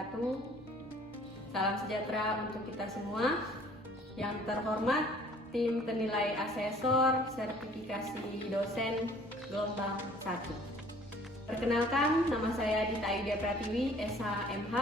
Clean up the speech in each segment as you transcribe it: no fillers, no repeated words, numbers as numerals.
wabarakatuh. Salam sejahtera untuk kita semua. Yang terhormat, tim penilai asesor sertifikasi dosen gelombang 1. Perkenalkan, nama saya Dita Aida Pratiwi, SH.MH.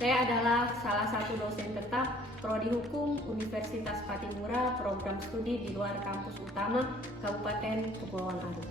Saya adalah salah satu dosen tetap Prodi Hukum Universitas Patimura, program studi di luar kampus utama Kabupaten Kepulauan Aru.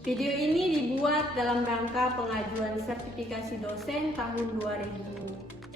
Video ini dibuat dalam rangka pengajuan sertifikasi dosen tahun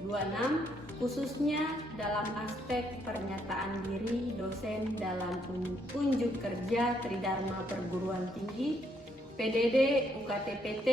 2026, khususnya dalam aspek pernyataan diri dosen dalam unjuk kerja Tridharma Perguruan Tinggi, PDD, UKT-PT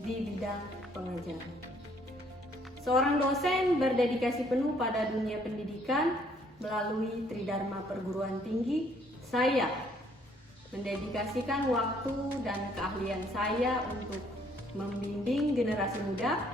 di bidang pengajaran. Seorang dosen berdedikasi penuh pada dunia pendidikan melalui Tridharma Perguruan Tinggi. Saya mendedikasikan waktu dan keahlian saya untuk membimbing generasi muda,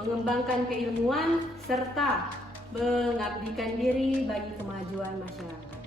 mengembangkan keilmuan, serta mengabdikan diri bagi kemajuan masyarakat.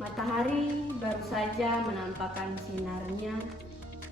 Matahari baru saja menampakkan sinarnya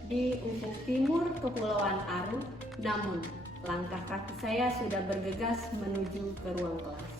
di ufuk timur Kepulauan Aru, namun langkah kaki saya sudah bergegas menuju ke ruang kelas.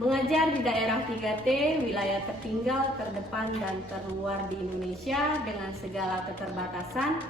Mengajar di daerah 3T, wilayah tertinggal, terdepan, dan terluar di Indonesia dengan segala keterbatasan,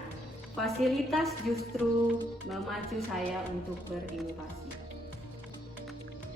fasilitas justru memacu saya untuk berinovasi.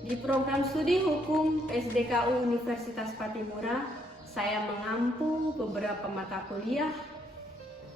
Di program studi hukum SDKU Universitas Patimura, saya mengampu beberapa mata kuliah,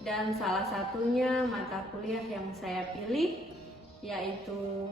dan salah satunya mata kuliah yang saya pilih yaitu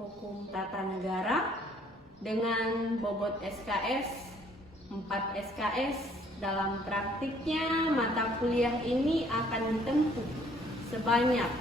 Hukum Tata Negara dengan bobot SKS 4 SKS. Dalam praktiknya mata kuliah ini akan ditempuh sebanyak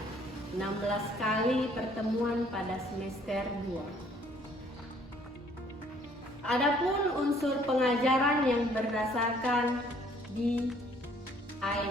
16 kali pertemuan pada semester 2. Adapun unsur pengajaran yang berdasarkan DIA,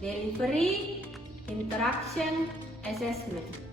Delivery, Interaction, Assessment.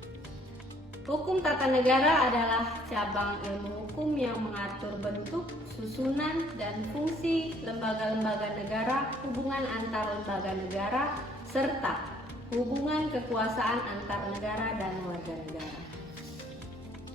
Hukum tata negara adalah cabang ilmu hukum yang mengatur bentuk, susunan, dan fungsi lembaga-lembaga negara, hubungan antar lembaga negara, serta hubungan kekuasaan antar negara dan warga negara.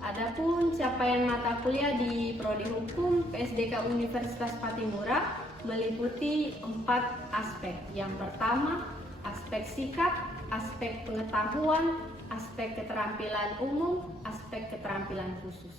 Adapun capaian mata kuliah di Prodi Hukum PSDK Universitas Patimura meliputi 4 aspek. Yang pertama, aspek sikap, aspek pengetahuan, aspek keterampilan umum, aspek keterampilan khusus.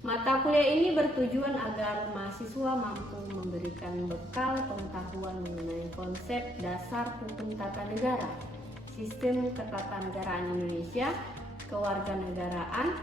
Mata kuliah ini bertujuan agar mahasiswa mampu memberikan bekal pengetahuan mengenai konsep dasar hukum tata negara, sistem ketatanegaraan Indonesia, kewarganegaraan,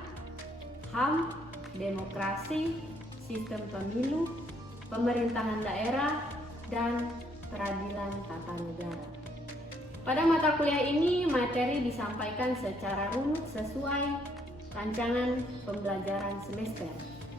HAM, demokrasi, sistem pemilu, pemerintahan daerah, dan peradilan tata negara. Pada mata kuliah ini, materi disampaikan secara runut sesuai rancangan pembelajaran semester,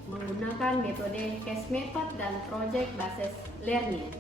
menggunakan metode case method dan project based learning,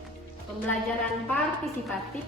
pembelajaran partisipatif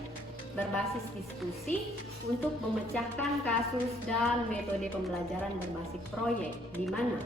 berbasis diskusi untuk memecahkan kasus, dan metode pembelajaran berbasis proyek, di mana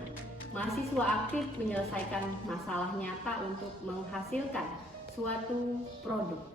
mahasiswa aktif menyelesaikan masalah nyata untuk menghasilkan suatu produk.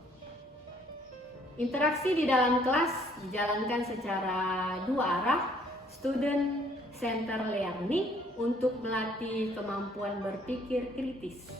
Interaksi di dalam kelas dijalankan secara 2 arah, student center learning untuk melatih kemampuan berpikir kritis.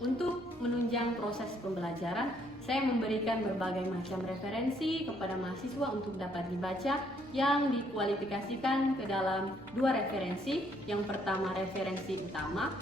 Untuk menunjang proses pembelajaran, saya memberikan berbagai macam referensi kepada mahasiswa untuk dapat dibaca yang dikualifikasikan ke dalam 2 referensi. Yang pertama referensi utama,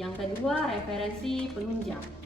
yang kedua referensi penunjang.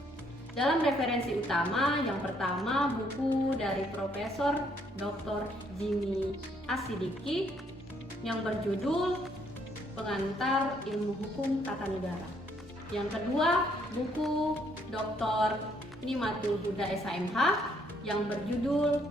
Dalam referensi utama, yang pertama buku dari Profesor Dr. Jimmy Asidiki yang berjudul Pengantar Ilmu Hukum Tata Negara. Yang kedua, buku Dr. Nimatul Huda SH.MH yang berjudul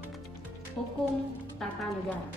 Hukum Tata Negara.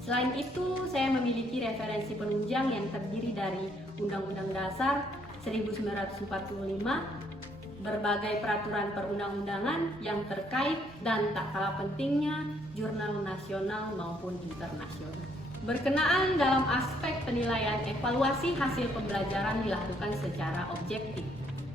Selain itu, saya memiliki referensi penunjang yang terdiri dari Undang-Undang Dasar 1945, berbagai peraturan perundang-undangan yang terkait, dan tak kalah pentingnya jurnal nasional maupun internasional. Berkenaan dalam aspek penilaian, evaluasi hasil pembelajaran dilakukan secara objektif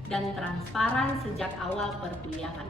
dan transparan sejak awal perkuliahan.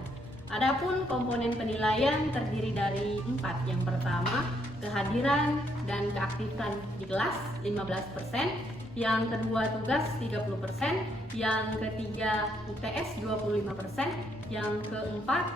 Adapun komponen penilaian terdiri dari 4. Yang pertama, kehadiran dan keaktifan di kelas 15%, yang kedua tugas 30%, yang ketiga UTS 25%, yang keempat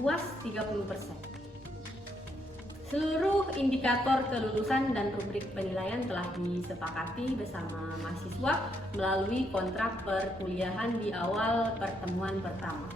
UAS 30%. Seluruh indikator kelulusan dan rubrik penilaian telah disepakati bersama mahasiswa melalui kontrak perkuliahan di awal pertemuan pertama.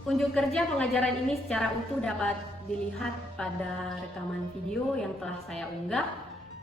Unjuk kerja pengajaran ini secara utuh dapat dilihat pada rekaman video yang telah saya unggah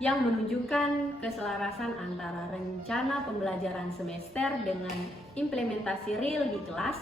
yang menunjukkan keselarasan antara rencana pembelajaran semester dengan implementasi real di kelas.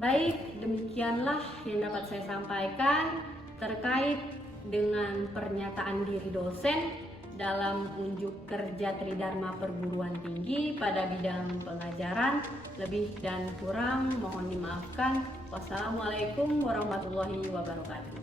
Baik, demikianlah yang dapat saya sampaikan terkait dengan pernyataan diri dosen dalam unjuk kerja Tridharma Perguruan Tinggi pada bidang pengajaran. Lebih dan kurang mohon dimaafkan. Wassalamualaikum warahmatullahi wabarakatuh.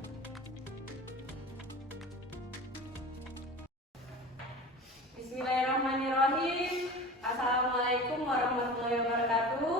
Bismillahirrahmanirrahim. Assalamualaikum warahmatullahi wabarakatuh.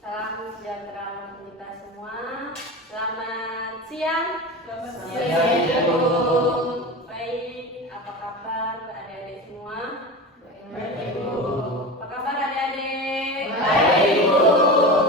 Salam sejahtera untuk kita semua. Selamat siang. Assalamualaikum. Baik, apa kabar adik-adik semua? Baik, Ibu. Apa kabar adik-adik? Baik, Ibu.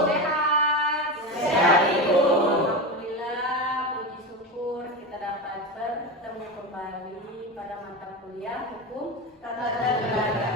Sehat? Sehat, Ibu. Alhamdulillah, puji syukur kita dapat bertemu kembali pada mata kuliah Hukum Tata Negara.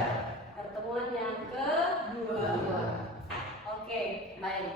Pertemuan yang kedua. Oke, baik.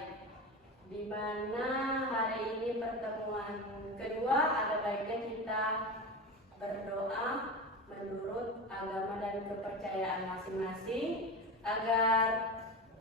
Di mana hari ini pertemuan kedua, ada baiknya kita berdoa menurut agama dan kepercayaan masing-masing agar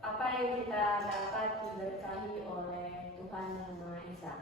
apa yang kita dapat diberkahi oleh Tuhan Yang Maha Esa.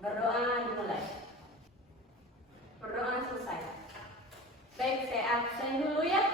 Berdoa dimulai. Berdoa selesai. Baik, saya absen dulu ya.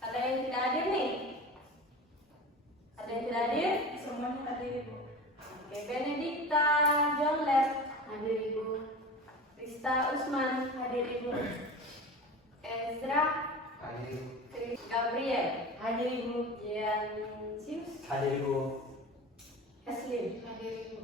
Ada yang tidak hadir nih? Ada yang tidak hadir? Semuanya hadir, Ibu. Oke, Benedikta Jonlet hadir, Ibu. Rista Usman hadir, Ibu. Ezra Hadir. Gabriel Hadir, Ibu. Yansius Hadir, Ibu. Eslin hadir, Ibu.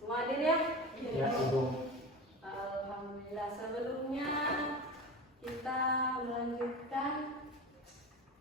Semua hadir ya? Ya, Ibu. Alhamdulillah. Sebelumnya kita melanjutkan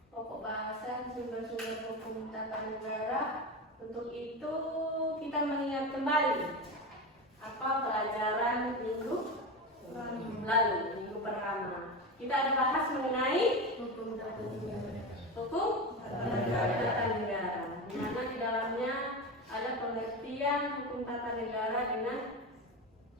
pokok bahasan sumber-sumber hukum tata negara. Untuk itu kita mengingat kembali apa pelajaran minggu lalu, minggu pertama. Kita ada bahas mengenai hukum tata negara. Hukum tata negara. Di mana di dalamnya ada pengertian hukum tata negara dengan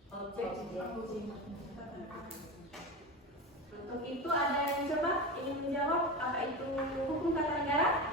objek. Untuk itu ada yang coba ingin menjawab apa itu hukum tata negara?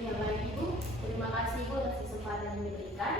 Ya baik Ibu, terima kasih Ibu atas kesempatan yang diberikan.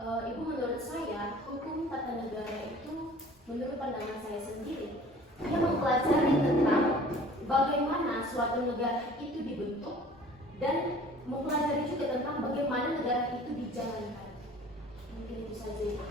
Ibu, menurut saya hukum tata negara itu menurut pandangan saya sendiri ia mempelajari tentang bagaimana suatu negara itu dibentuk dan mempelajari juga tentang bagaimana negara itu dijalankan. Mungkin itu saja Ibu.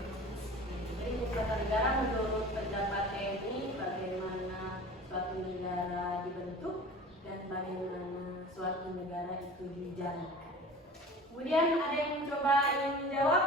Jadi hukum tata negara menurut pendapat TNI bagaimana suatu negara dibentuk dan bagaimana suatu negara itu dijalankan. Kemudian ada yang mencoba ingin menjawab?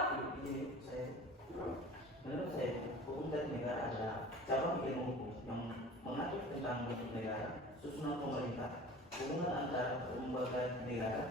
Menurut saya, hukum tata negara adalah cabang ilmu hukum yang mengatur tentang bentuk negara, susunan pemerintah, hubungan antara lembaga negara,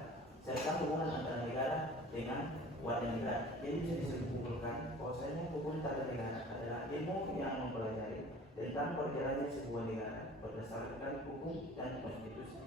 serta hubungan antara negara dengan warga negara. Jadi bisa disimpulkan bahwasanya hukum tata negara adalah ilmu yang mempelajari tentang perjalanannya sebuah negara berdasarkan hukum dan konstitusi.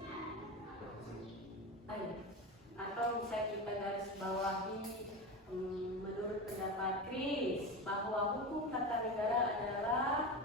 Atau bisa kita garis bawahi menurut pendapat Chris bahwa hukum tata negara adalah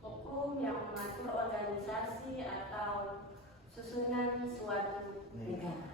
hukum yang mengatur organisasi atau susunan suatu negara.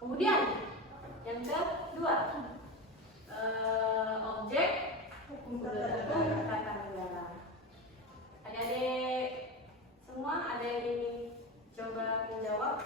Kemudian yang kedua, objek hukum tata negara. Adik-adik semua ada yang ingin coba menjawab?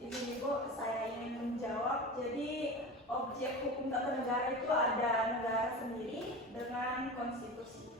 Izin Ibu, saya ingin menjawab. Jadi objek hukum tata negara itu ada negara sendiri dengan konstitusi.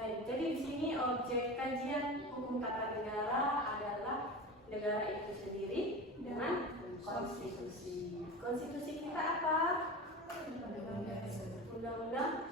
Baik, jadi di sini objek kajian hukum tata negara adalah negara itu sendiri dengan konstitusi. Konstitusi kita apa? Undang-Undang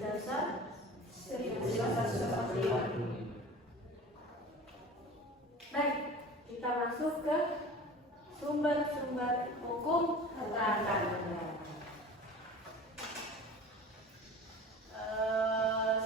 Dasar 1945. Baik, kita masuk ke sumber-sumber hukum tata negara.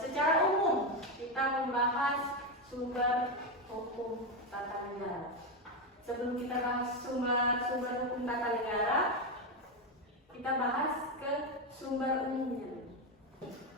Secara umum kita membahas sumber hukum tata negara. Sebelum kita bahas sumber hukum tata negara, kita bahas ke sumber umumnya.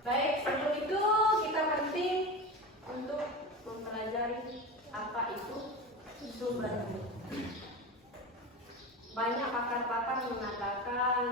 Baik, sebelum itu kita penting untuk mempelajari apa itu sumber hukum. Banyak pakar-pakar mengatakan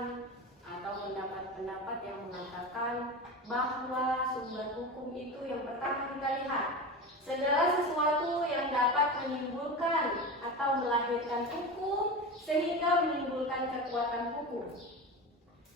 atau pendapat-pendapat yang mengatakan bahwa sumber hukum itu yang pertama kita lihat segala sesuatu yang dapat menimbulkan atau melahirkan hukum sehingga menimbulkan kekuatan hukum.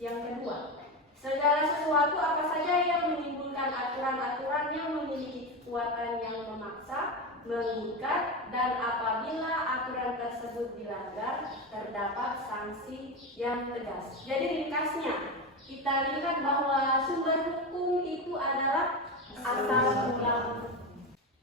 Yang kedua, segala sesuatu apa saja yang menimbulkan aturan-aturan yang memiliki kekuatan yang memaksa, mengikat, dan apabila aturan tersebut dilanggar terdapat sanksi yang tegas. Jadi ringkasnya kita lihat bahwa sumber hukum itu adalah asal mula.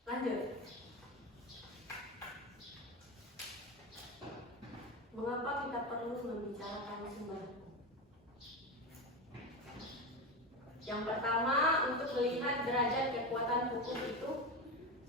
Lanjut. Mengapa kita perlu membicarakan sumber hukum? Yang pertama, untuk melihat derajat kekuatan hukum itu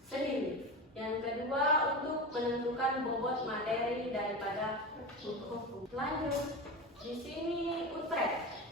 sendiri. Yang kedua, untuk menentukan bobot materi daripada hukum. Lanjut, di sini Utrecht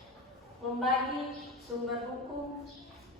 membagi sumber hukum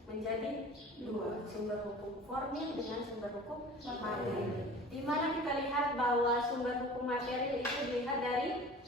menjadi dua, sumber hukum formil dengan sumber hukum materi. Di mana kita lihat bahwa sumber hukum materi itu dilihat dari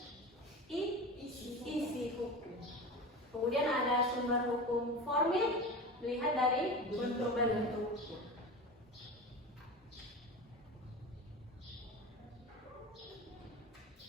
isi hukum. Kemudian ada sumber hukum formil dilihat dari bentuk-bentuknya.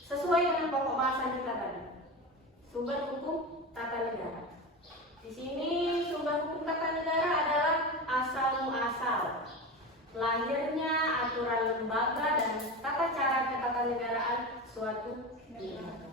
Sesuai dengan pokok bahasan kita tadi, sumber hukum tata negara. Di sini sumber hukum tata negara adalah asal muasal lahirnya aturan lembaga dan tata cara ketatanegaraan suatu negara.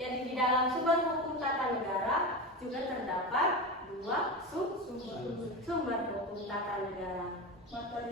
Jadi di dalam sumber hukum tata negara juga terdapat dua sumber hukum tata negara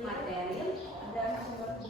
material dan sumber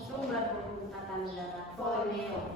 hukum tata negara formil.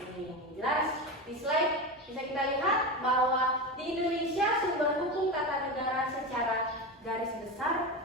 Ini jelas di slide bisa kita lihat bahwa di Indonesia sumber hukum tata negara secara garis besar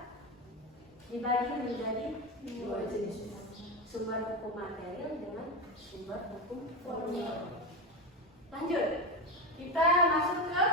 dibagi menjadi dua jenis, sumber hukum material dengan sumber hukum formil. Lanjut, kita masuk ke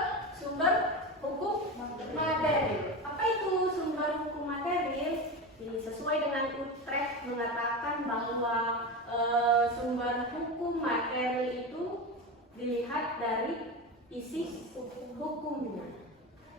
sumber hukum material. Apa itu sumber hukum material? Ini sesuai dengan Utrecht mengatakan bahwa sumber hukum material itu dilihat dari isi hukumnya.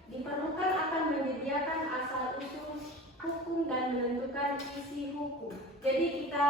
Diperlukan akan menyediakan asal-usul hukum dan menentukan isi hukum. Jadi kita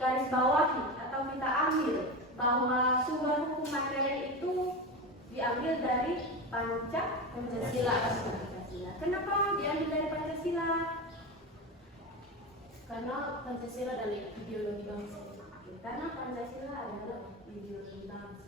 garis bawahi atau kita ambil bahwa sumber hukum material itu diambil dari Pancasila. Kenapa diambil dari Pancasila? Karena Pancasila adalah ideologi bangsa. Karena Pancasila adalah ideologi bangsa.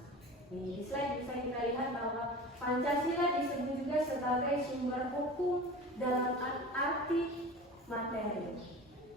Di slide bisa kita lihat bahwa Pancasila disebut juga sebagai sumber hukum dalam arti materi.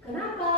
Kenapa?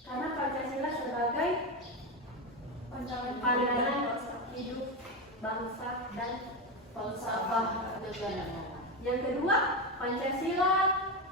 Karena Pancasila sebagai pandangan hidup bangsa dan falsafah negara. Yang kedua, Pancasila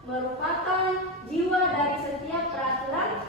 merupakan jiwa dari setiap peraturan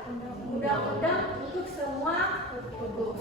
undang-undang untuk semua hukum,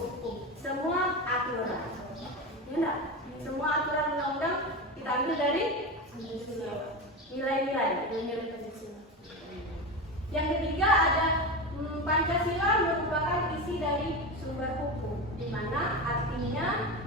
semua aturan. Ya enggak? Semua aturan undang-undang kita ambil dari nilai-nilai. Yang ketiga ada Pancasila merupakan isi dari sumber hukum, di mana artinya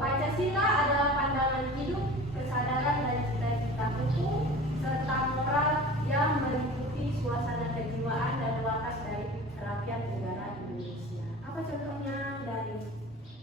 Pancasila adalah pandangan hidup, kesadaran dan cita-cita hukum serta moral yang meliputi suasana kejiwaan dan wakas dari rakyat negara Indonesia. Apa contohnya dari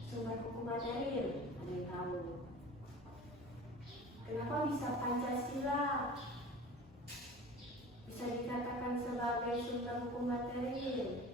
sumber hukum material? Ada yang tahu? Kenapa bisa Pancasila bisa dikatakan sebagai sumber hukum material?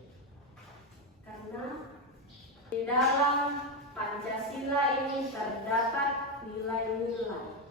Karena di dalam Pancasila ini terdapat nilai-nilai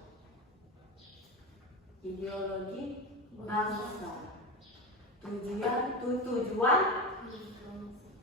ideologi bangsa,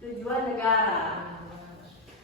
tujuan negara.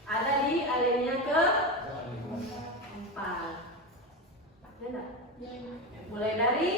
Ada di alinea ke-4. Benar? Mulai dari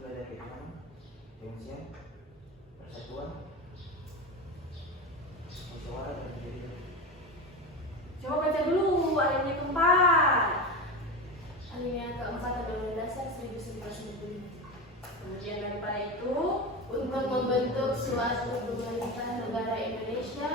kehidupan, kemanusiaan, persatuan, musyawarah dan keadilan. coba baca dulu alinea ke-4. Alinea keempat Undang-Undang Dasar 1945. Kemudian daripada itu Untuk membentuk suatu pemerintah negara Indonesia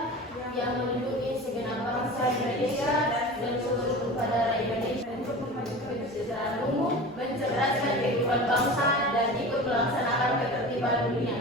yang melindungi segenap bangsa Indonesia dan seluruh kepada rakyat Indonesia untuk memajukan kesejahteraan umum, mencerdaskan kehidupan bangsa dan ikut melaksanakan ketertiban dunia.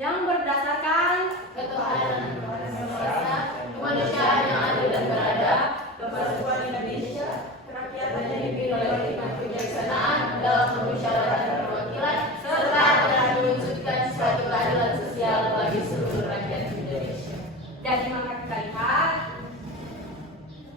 yang berdasarkan Ketuhanan Yang Maha Esa, kemanusiaan yang adil dan beradab, persatuan Indonesia, kerakyatan yang dipilih oleh hikmat kebijaksanaan dalam permusyawaratan dan perwakilan, serta telah mewujudkan suatu keadilan sosial bagi seluruh rakyat Indonesia. Jadi maka kita lihat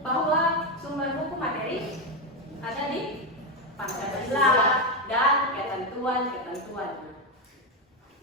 bahwa sumber hukum materi ada di Pancasila dan ketentuan-ketentuan.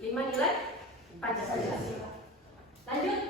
5 nilai Pancasila. Lanjut.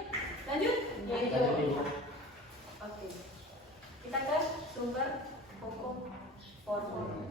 Yaitu Oke. Kita ke sumber hukum formil.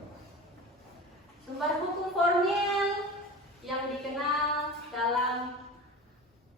Sumber hukum formil yang dikenal dalam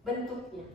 bentuknya,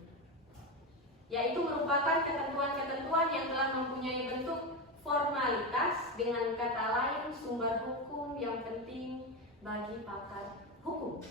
yaitu merupakan ketentuan-ketentuan yang telah mempunyai bentuk formalitas, dengan kata lain sumber hukum yang penting bagi pakar hukum.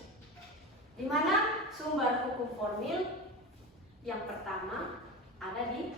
Di mana sumber hukum formil yang pertama ada di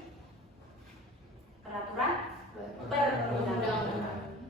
peraturan perundang-undangan.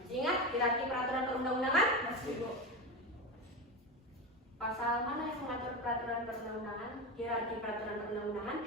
Masih ingat hierarki peraturan perundang-undangan? Pasal mana yang mengatur peraturan perundang-undangan? Hierarki peraturan perundang-undangan?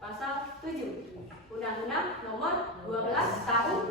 Pasal 7 Undang-Undang Nomor 12 Tahun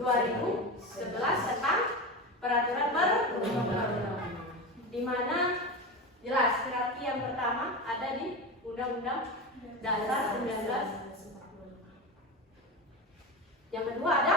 2011 tentang peraturan perundang-undangan, di mana jelas hierarki yang pertama ada di Undang-Undang Dasar 1945. Yang kedua ada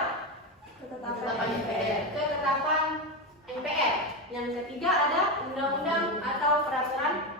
Ketetapan MPR. ketetapan MPR. Yang ketiga ada undang-undang atau peraturan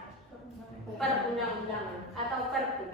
perundang-undangan atau Perpu.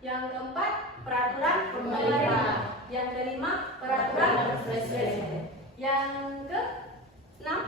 Yang keempat peraturan pemerintah. Yang kelima peraturan presiden. Yang keenam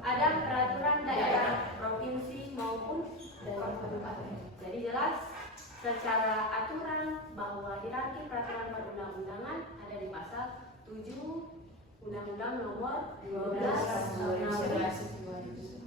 ada peraturan daerah, provinsi maupun kabupaten. Jadi jelas secara aturan bahwa hierarki peraturan perundang-undangan ada di pasal 7 Undang-Undang Nomor 12 Tahun 2011.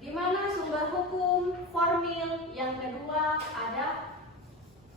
Di mana sumber hukum formil yang kedua ada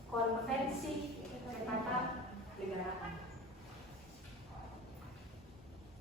Konvensi Ketatanegaraan.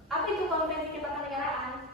Apa itu Konvensi Ketatanegaraan?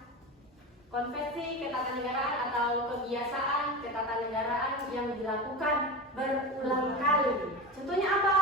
Konvensi Ketatanegaraan atau kebiasaan ketatanegaraan yang dilakukan berulang kali. Contohnya apa?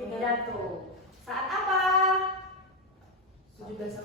Pidato. Saat apa? 17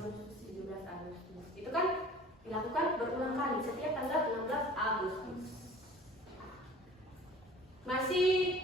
Agustus. Itu kan dilakukan berulang kali setiap tanggal 16 Agustus. Masih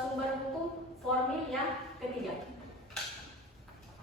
sumber hukum formil yang ketiga.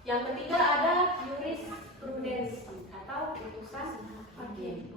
Yang ketiga ada jurisprudensi atau putusan hakim,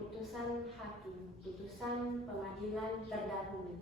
putusan pengadilan terdahulu,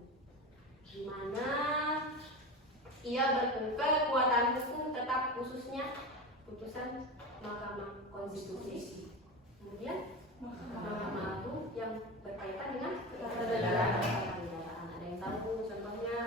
di mana ia berkekuatan hukum tetap, khususnya putusan Mahkamah Konstitusi, kemudian Mahkamah Agung yang berkaitan dengan ketatanegaraan. Ada yang tahu contohnya?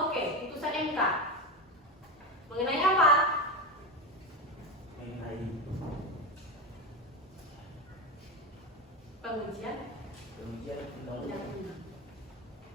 Oke, putusan MK mengenai apa? Mengenai Pengujian undang-undang.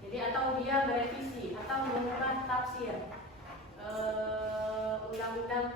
Jadi atau dia merevisi atau mengubah tafsir Undang-Undang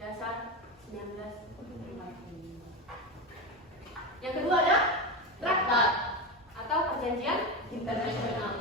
Dasar 1945. Yang kedua ada traktat atau perjanjian internasional.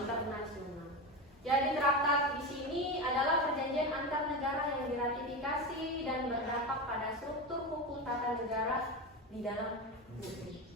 Jadi traktat di sini adalah perjanjian antar negara yang diratifikasi dan berdampak pada struktur hukum tata negara di dalam negeri.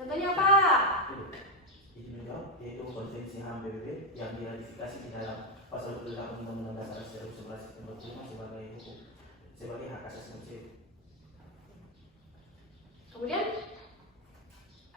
Contohnya apa? Izin menjawab, yaitu Konvensi HAM PBB yang diratifikasi di dalam pasal 28 Undang-Undang Dasar 1945 sebagai hukum sebagai hak asasi manusia. Kemudian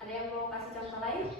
ada yang mau kasih contoh lain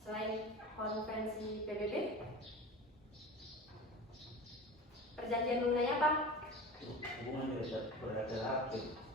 selain konvensi PBB? Perjanjian mengenai apa? Hubungan bilateral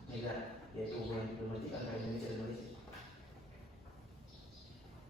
negara, yaitu hubungan diplomatik antara Indonesia dan Malaysia.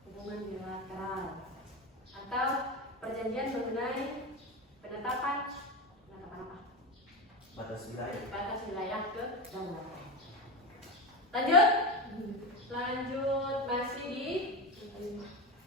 Hubungan bilateral atau perjanjian mengenai penetapan apa? Batas Wilayah kedaulatan. Lanjut masih di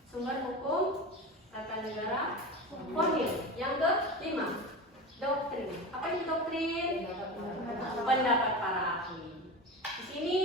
sumber hukum tata negara formil. Yang kelima, doktrin. Apa itu doktrin? Pendapat para ahli. Di sini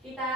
kita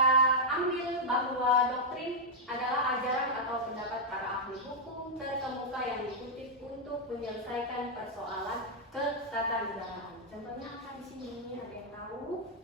ambil bahwa doktrin adalah ajaran atau pendapat para ahli hukum terkemuka yang dikutip untuk menyelesaikan persoalan ketatanegaraan. Contohnya apa di sini? Ada yang tahu?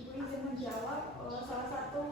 Ibu izin menjawab, salah satu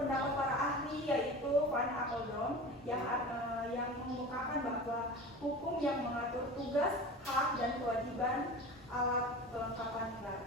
pendapat para ahli yaitu Van Apeldoorn yang mengemukakan bahwa hukum yang mengatur tugas, hak, dan kewajiban alat kelengkapan negara.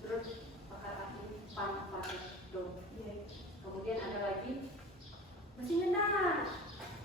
Terus pakar ahli Van Apeldoorn. Kemudian ada lagi masih benar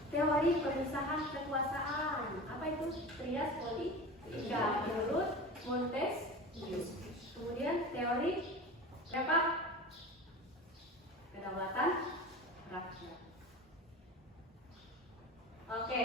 teori pemisahan kekuasaan. Apa itu? Trias politika menurut Montesquieu. Kemudian teori apa? Kedaulatan rakyat. Oke,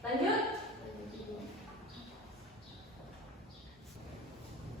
lanjut.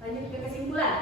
Lanjut ke kesimpulan.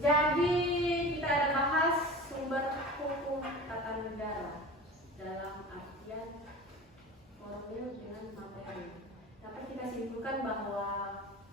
Jadi kita ada bahas sumber hukum tata negara dalam artian formil dengan materi. Dapat kita simpulkan bahwa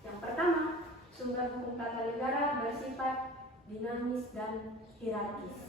yang pertama, sumber hukum tata negara bersifat dinamis dan hierarkis.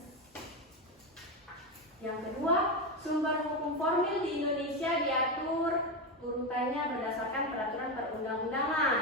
Yang kedua, sumber hukum formil di Indonesia diatur urutannya berdasarkan peraturan perundang-undangan.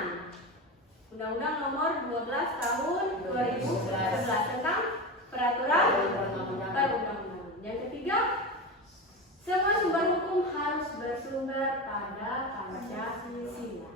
Undang-Undang Nomor 12 Tahun 2011 tentang peraturan perundang-undangan. Yang ketiga, semua sumber hukum harus bersumber pada Pancasila.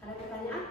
Ada pertanyaan?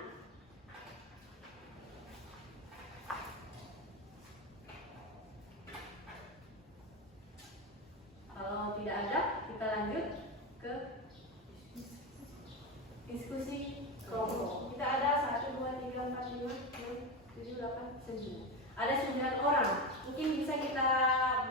Kalau tidak ada, kita lanjut ke diskusi kelompok. Kita ada 1, 2, 3, 4, 5, 6, 7, 8, 9. Ada 9 orang. Mungkin bisa kita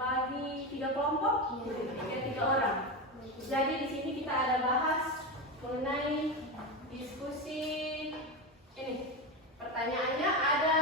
bagi 3 kelompok, ya 3 orang. Jadi di sini kita ada bahas mengenai diskusi ini. Pertanyaannya ada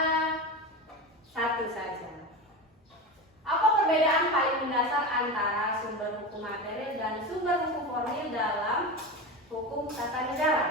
1 saja. Apa perbedaan paling mendasar antara sumber hukum material dan sumber hukum formil dalam hukum tata negara?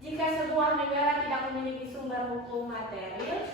Jika sebuah negara tidak memiliki sumber hukum material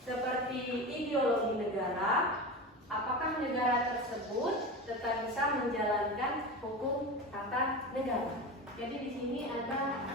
seperti ideologi negara, apakah negara tersebut tetap bisa menjalankan hukum tata negara? Jadi di sini ada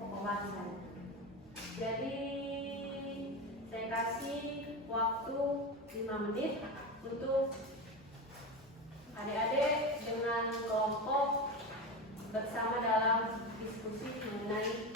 pembahasan. Jadi saya kasih waktu 5 menit untuk adik-adik dengan kelompok bersama dalam diskusi mengenai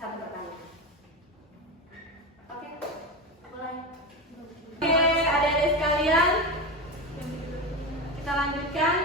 satu pertanyaan. Oke, mulai. Oke, adik-adik sekalian, kita lanjutkan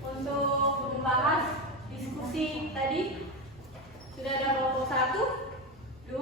untuk membahas diskusi tadi. Sudah ada kelompok 1, 2,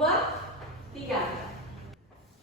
3.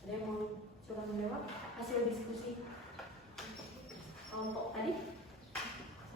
Ada yang mau coba menjawab hasil diskusi kelompok tadi?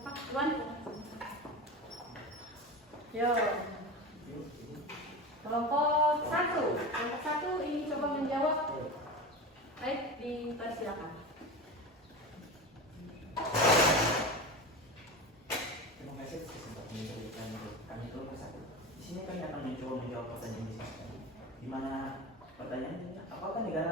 Apa? Tuan? Yo. Kelompok 1 ini coba menjawab. Baik, dipersilakan.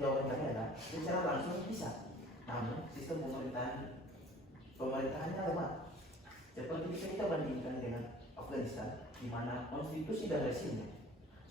jawaban kami adalah secara langsung bisa, namun sistem pemerintahannya lemah. Seperti bisa kita bandingkan dengan Afghanistan, di mana konstitusi dan rezimnya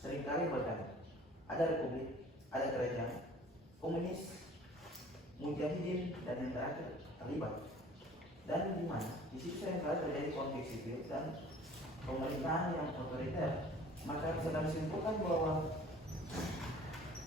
seringkali berbeda. Ada republik, ada kerajaan, komunis, mujahidin, dan yang terakhir terlibat. Dan di mana di situ seringkali terjadi konflik sipil dan pemerintahan yang otoriter. Maka bisa kami simpulkan bahwa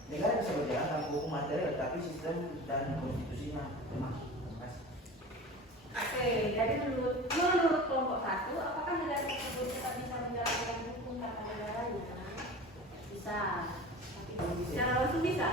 negara bisa berjalan tanpa hukum material, tapi sistem dan konstitusinya lemah. Terima kasih. Oke, jadi menurut kelompok 1, apakah negara tersebut tetap bisa menjalankan hukum tata negaranya? Bisa. Secara langsung bisa.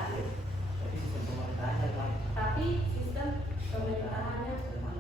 Tapi sistem pemerintahannya lemah. Tapi sistem pemerintahannya lemah.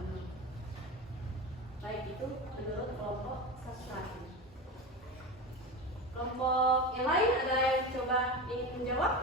Baik, itu menurut kelompok 1. Kelompok yang lain ada yang coba ingin menjawab?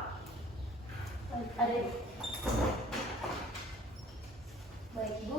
Ada Ibu. Baik Ibu,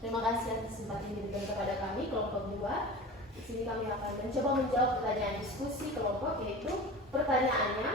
terima kasih atas kesempatan yang diberikan kepada kami kelompok 2. Di sini kami akan mencoba menjawab pertanyaan diskusi kelompok, yaitu pertanyaannya,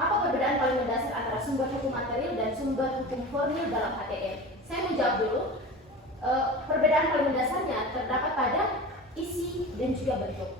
apa perbedaan paling mendasar antara sumber hukum material dan sumber hukum formil dalam HTM? Saya menjawab dulu. Perbedaan paling mendasarnya terdapat pada isi dan juga bentuk.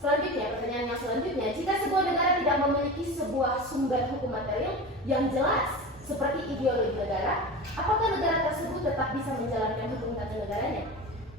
Selanjutnya, pertanyaan yang selanjutnya, jika sebuah negara tidak memiliki sebuah sumber hukum material yang jelas seperti ideologi negara, apakah negara tersebut tetap bisa menjalankan hukum tata negaranya?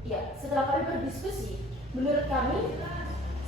Ya, setelah kami berdiskusi, menurut kami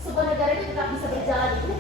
sebuah negara itu tetap bisa berjalan itu,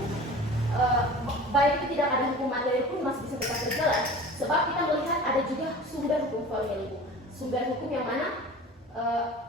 baik itu tidak ada hukum material pun masih bisa tetap berjalan, sebab kita melihat ada juga sumber hukum formil itu, sumber hukum yang mana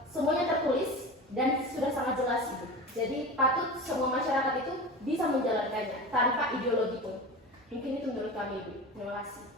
semuanya tertulis dan sudah sangat jelas itu. Jadi patut semua masyarakat itu bisa menjalankannya tanpa ideologi pun. Mungkin itu menurut kami, Ibu. Terima kasih.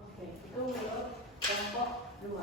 Oke, itu menurut kelompok 2.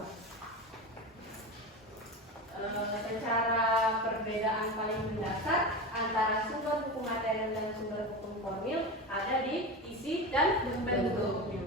Secara perbedaan paling mendasar antara sumber hukum material dan sumber hukum formil ada di isi dan bentuknya.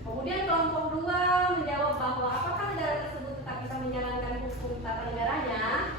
Kemudian kelompok 2 menjawab bahwa apakah negara tersebut tetap bisa menjalankan hukum tata negaranya?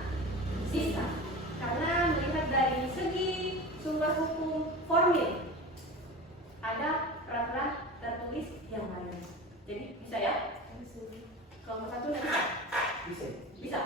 Bisa, karena melihat dari segi sumber hukum formil ada peraturan tertulis yang lain. Jadi bisa ya? Kelompok 1 bisa? Bisa. Bisa.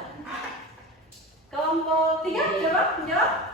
Kelompok 3 coba menjawab.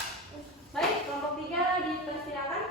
Baik, kelompok 3 dipersilakan.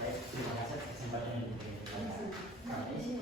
Baik, terima kasih atas kesempatan yang diberikan kepada kami.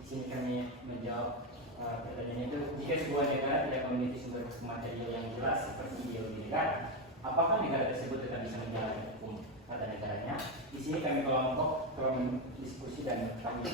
Di sini kami menjawab pertanyaan itu, jika sebuah negara tidak memiliki sumber hukum material yang jelas seperti ideologi negara, apakah negara tersebut tetap bisa menjalankan hukum tata negaranya? Di sini kami kelompok telah mendiskusi dan kami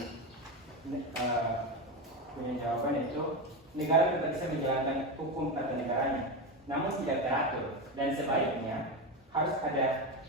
punya jawaban, yaitu negara tetap bisa menjalankan hukum tata negaranya, namun tidak teratur, dan sebaiknya harus ada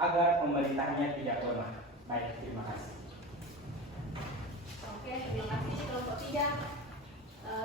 agar pemerintahnya tidak lemah. Baik, terima kasih. Oke, terima kasih kelompok 3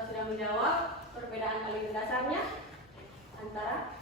sudah menjawab perbedaan paling mendasarnya antara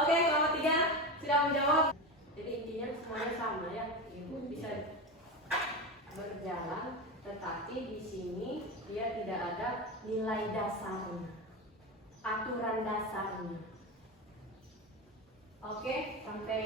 Oke, kelompok 3 sudah menjawab. Jadi intinya semuanya sama ya, bisa berjalan, tetapi di sini dia tidak ada nilai dasarnya, aturan dasarnya. Oke, sampai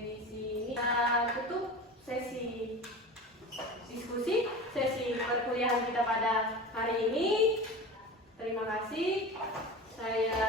di sini kita tutup sesi diskusi, sesi perkuliahan kita pada hari ini. Terima kasih. Saya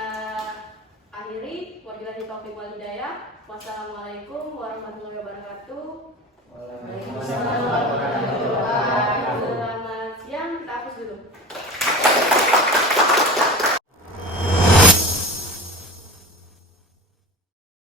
akhiri. Wabillahi taufiq wal hidayah. Wassalamualaikum warahmatullahi wabarakatuh. Waalaikumsalam warahmatullahi wabarakatuh.